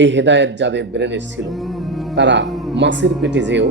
এই হেদায়েত যাদের ব্রেনের ছিল, তারা মাছের পেটে যেও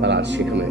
তারা সেখানে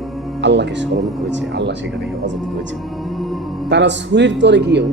আল্লাহকে স্মরণ করেছে, আল্লাহ সেখানে হেফাজত করেছে। তারা সুইর তরে গিয়েও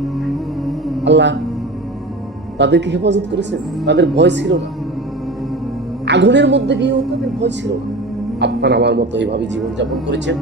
আল্লাহ তাদেরকে হেফাজত করেছেন, তাদের ভয় ছিল না। আগুনের মধ্যে গিয়েও তাদের ভয় ছিল না। আপনার আমার মতো এইভাবে জীবনযাপন করেছেন,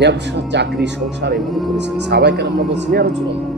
ব্যবসা চাকরি সংসার এভাবে করেছেন। সাহাবায়ে কেরামরা বলছেন, ইয়া রাসূলুল্লাহ,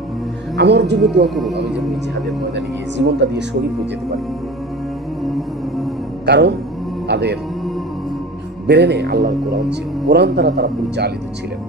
আমার জন্য দোয়া করুন, আমি যেন জিহাদের ময়দানে গিয়ে জীবনটা দিয়ে শহীদ হয়ে যেতে পারি। কারণ তাদের ব্রেনে আল্লাহর কোরআন ছিল, কোরআন দ্বারা তারা পরিচালিত ছিলেন।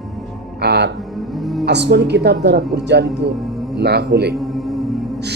আর আসমানি কিতাব দ্বারা পরিচালিত না হলে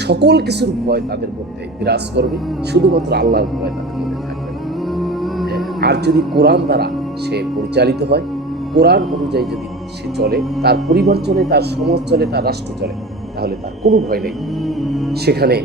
সকল কিছুর ভয় তাদের মধ্যে বিরাজ করবে, শুধুমাত্র আল্লাহর ভয় তাদের মধ্যে থাকবে না। আর যদি কোরআন দ্বারা সে পরিচালিত হয়, কোরআন অনুযায়ী যদি সে চলে, তার পরিবার চলে, তার সমাজ চলে, তার রাষ্ট্র চলে, তাহলে তার কোনো ভয় নেই। সেখানে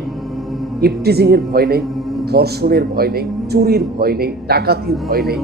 ইফটিজিং এর ভয় নেই, ধর্ষণের ভয় নেই, চুরির ভয় নেই, ডাকাতির ভয় নেই,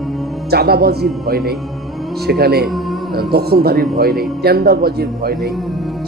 চাঁদাবাজির ভয় নেই, সেখানে দখলদারির ভয় নেই, টেন্ডারবাজির ভয় নেই,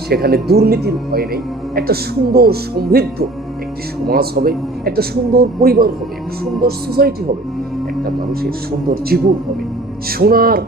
সেখানে দুর্নীতির ভয় নেই। একটা সুন্দর সমৃদ্ধ একটি সমাজ হবে, একটা সুন্দর পরিবার হবে, একটা সুন্দর সোসাইটি হবে, একটা মানুষের সুন্দর জীবন হবে, সোনার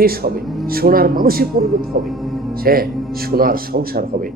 দেশ হবে, সোনার মানুষে পরিণত হবে, হ্যাঁ, সোনার সংসার হবে।